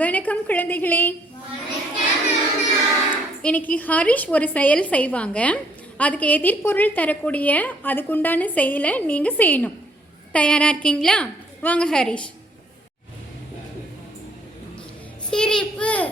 வணக்கம் குழந்தைகளே. இன்னைக்கு ஹரிஷ் ஒரு செயல் செய்வாங்க. அதுக்கு எதிர்பொருள் தரக்கூடிய அதுக்குண்டான செயலை நீங்கள் செய்யணும். தயாராக இருக்கீங்களா? வாங்க ஹரிஷ். சிரிப்பு.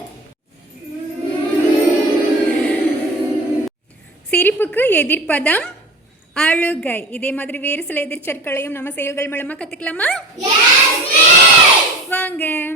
சிரிப்புக்கு எதிர்ப்பதம் அழுகை. இதே மாதிரி வேறு சில எதிர்ச்சொற்களையும் நம்ம செயல்கள் மூலமாக கற்றுக்கலாமா? வாங்க.